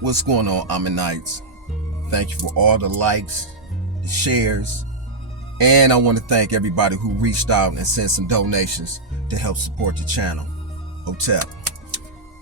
What's going on, Ammonites? Thank you for all the likes, the shares, and I want to thank everybody who reached out and sent some donations to help support the channel. Hotel.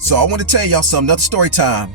So I want to tell y'all something, another story time.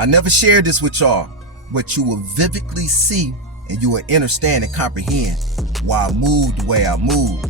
I never shared this with y'all, but you will vividly see and you will understand and comprehend why I moved the way I moved.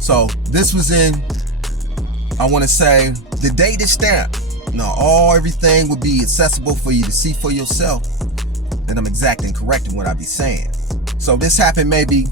So this was in, I want to say, the date is stamped. Now everything will be accessible for you to see for yourself. And I'm exact and correct in what I be saying. So this happened maybe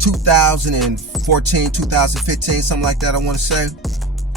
2014, 2015, something like that, I want to say.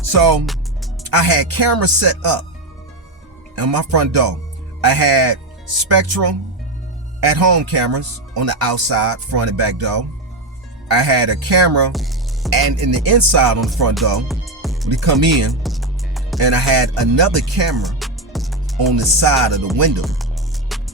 So I had cameras set up on my front door. I had Spectrum at home cameras on the outside, front and back door. I had a camera and in the inside on the front door when you come in. And I had another camera on the side of the window,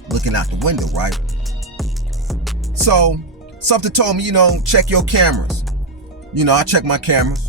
looking out the window, right? So something told me, check your cameras. I checked my cameras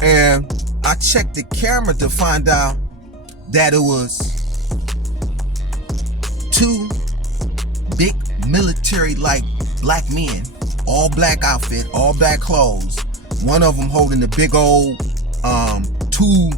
and I checked the camera to find out that it was two big military-like black men, all black outfit, all black clothes. One of them holding a big old two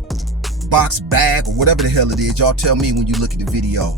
box bag or whatever the hell it is. Y'all tell me when you look at the video.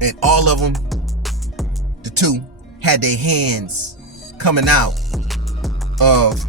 And all of them, the two, had their hands coming out of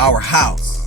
our house.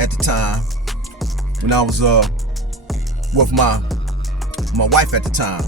At the time, when I was with my wife at the time,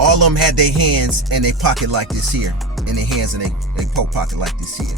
all of them had their hands in their pocket like this here, in their hands in their coat pocket like this here.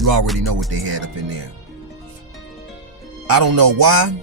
You already know what they had up in there. I don't know why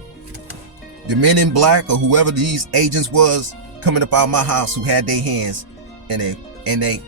the men in black or whoever these agents was coming up out of my house who had their hands in they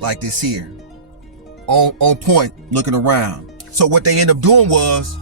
like this here, on point, looking around. So what they ended up doing was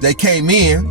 they came in,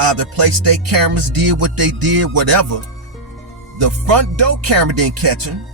either placed their cameras, did what they did, whatever. The front door camera didn't catch them.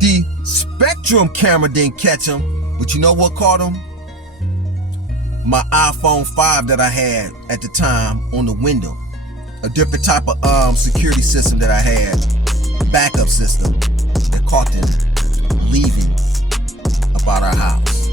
The Spectrum camera didn't catch them. But you know what caught them? My iPhone 5 that I had at the time on the window. A different type of security system that I had. Backup system that caught them leaving about our house.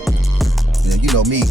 And you know me,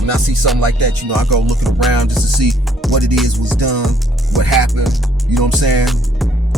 when I see something like that, I go looking around just to see what it is was done, what happened, you know what I'm saying?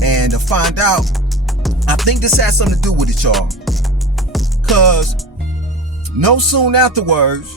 And to find out, I think this has something to do with it, y'all. Cause no soon afterwards,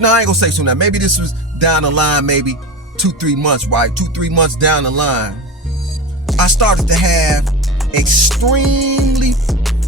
no, I ain't gonna say soon now. Maybe this was down the line, maybe 2-3 months, right? 2-3 months down the line, I started to have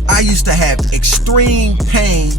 I used to have extreme pain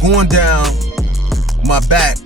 going down my back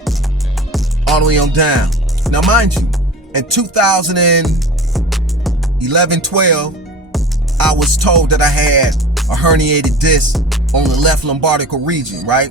all the way on down. Now, mind you, in 2011-12, I was told that I had a herniated disc on the left lombardical region, right?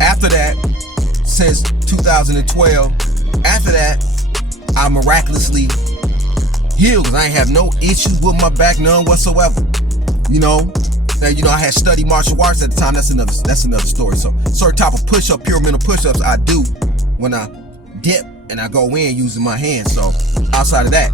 After that, since 2012, after that, I miraculously healed because I ain't have no issues with my back, none whatsoever. I had studied martial arts at the time. That's another story. So certain type of push-up, pyramidal push-ups I do when I dip and I go in using my hands. So outside of that,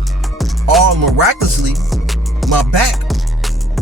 all miraculously, my back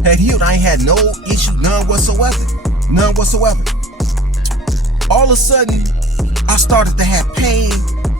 had healed. I ain't had no issue, none whatsoever. All of a sudden, I started to have pain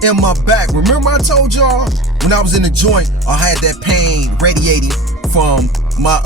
in my back. Remember I told y'all when I was in the joint, I had that pain radiating from my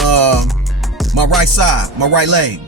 right side, my right leg,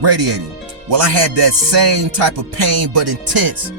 radiating. Well, I had that same type of pain, but intense.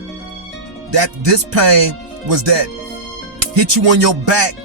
This pain was that hit you on your back,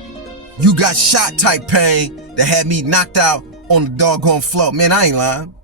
you got shot type pain that had me knocked out on the doggone floor. Man, I ain't lying.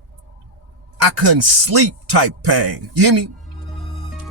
I couldn't sleep type pain. You hear me?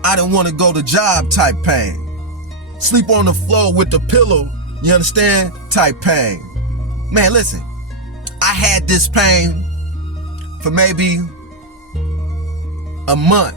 I didn't want to go to job type pain. Sleep on the floor with the pillow, you understand? Type pain. Man, listen, I had this pain for maybe a month.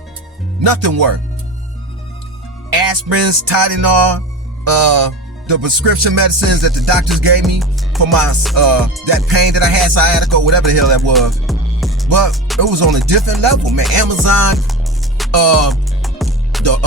Nothing worked. Aspirins, Tylenol, the prescription medicines that the doctors gave me for my that pain that I had, sciatica, whatever the hell that was. But it was on a different level, man. Amazon the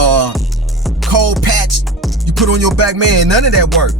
cold patch you put on your back, man, none of that worked.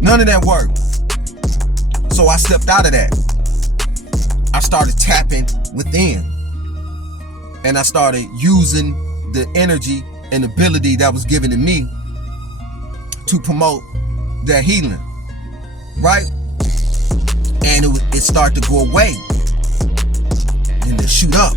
None of that worked. So I stepped out of that. I started tapping within. And I started using the energy and ability that was given to me to promote that healing. Right? And it started to go away. And to shoot up.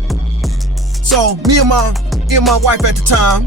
So me and my wife at the time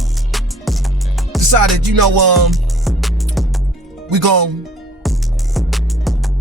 decided, we gon'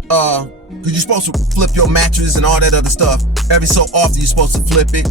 cause you're supposed to flip your mattress and all that other stuff. Every so often you're supposed to flip it,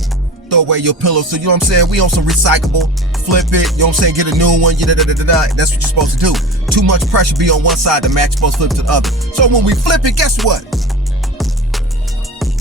throw away your pillows. So you know what I'm saying? We on some recyclable, flip it, you know what I'm saying? Get a new one, that's what you're supposed to do. Too much pressure be on one side, the mattress supposed to flip to the other. So when we flip it, guess what?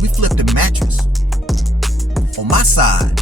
We flipped the mattress. On my side,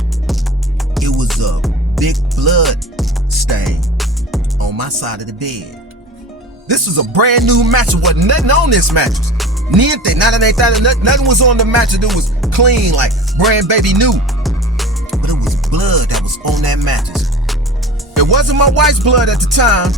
it was a big blood stain on my side of the bed. This was a brand new mattress. Wasn't nothing on this mattress. Niente, nothing was on the mattress. It was clean, like brand baby new. But it was blood that was on that mattress. It wasn't my wife's blood at the time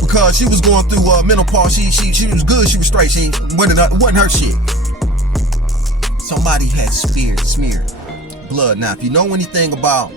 because she was going through menopause. She was good. She was straight. It wasn't her shit. Somebody had smeared blood. Now, if you know anything about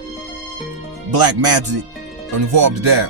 black magic or involved in that,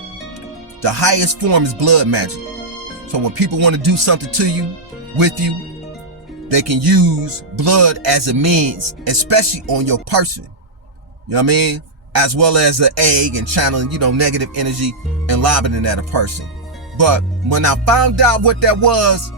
the highest form is blood magic. So when people want to do something to you, with you, they can use blood as a means, especially on your person. You know what I mean? As well as an egg and channeling, negative energy and lobbing at a person. But when I found out what that was,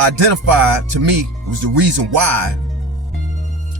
identified to me was the reason why.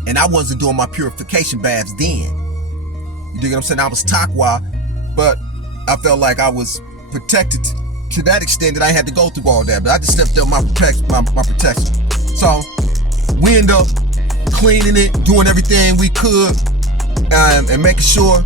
And I wasn't doing my purification baths then. You dig what I'm saying? I was Takwa, but I felt like I was protected to that extent that I had to go through all that. But I just stepped up my protection. So we end up cleaning it, doing everything we could, and making sure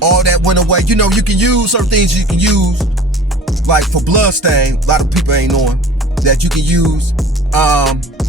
all that went away. You can use certain things you can use, like for blood stain. A lot of people ain't knowing that you can use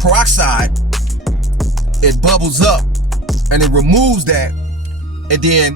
peroxide. It bubbles up and it removes that, and then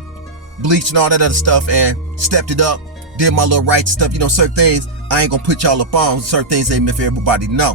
bleach and all that other stuff, and stepped it up, did my little right stuff. Certain things I ain't gonna put y'all up on. Certain things ain't meant for everybody to know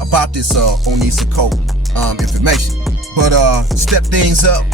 about this Onisa code information. But step things up,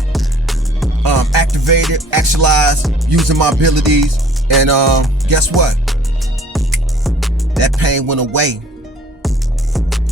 activate it, actualize, using my abilities, and guess what? That pain went away.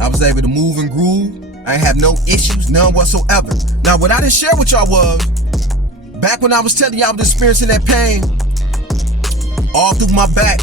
I was able to move and groove. I ain't have no issues, none whatsoever. Now, what I didn't share with y'all was, back when I was telling y'all I was experiencing that pain all through my back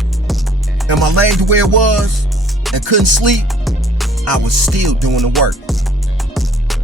and my leg the way it was and couldn't sleep, I was still doing the work.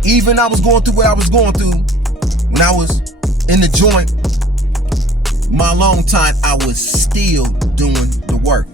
Even I was going through what I was going through when I was in the joint, my long time, I was still doing the work.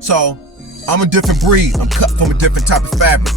So, I'm a different breed. I'm cut from a different type of fabric.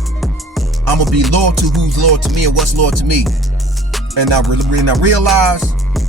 I'm gonna be loyal to who's loyal to me and what's loyal to me. And I realize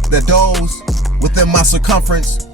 that those within my circumference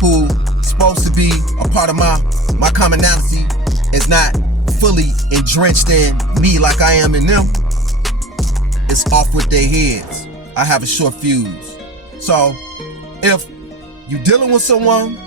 who supposed to be a part of my commonality is not fully entrenched in me like I am in them. It's off with their heads. I have a short fuse. So if you're dealing with someone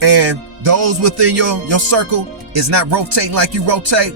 and those within your circle is not rotating like you rotate,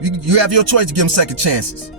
you have your choice to give them second chances.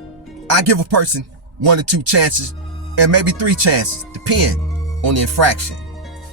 I give a person 1 or 2 chances and maybe 3 chances, depend on the infraction.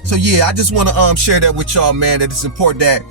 So yeah, I just want to share that with y'all, man, that it's important that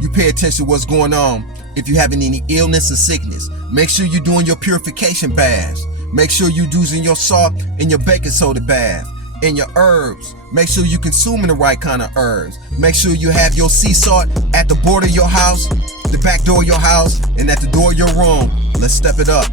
you pay attention to what's going on. If you're having any illness or sickness, make sure you're doing your purification baths. Make sure you're using your salt and your baking soda bath and your herbs. Make sure you're consuming the right kind of herbs. Make sure you have your sea salt at the border of your house, the back door of your house, and at the door of your room. Let's step it up.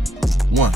1.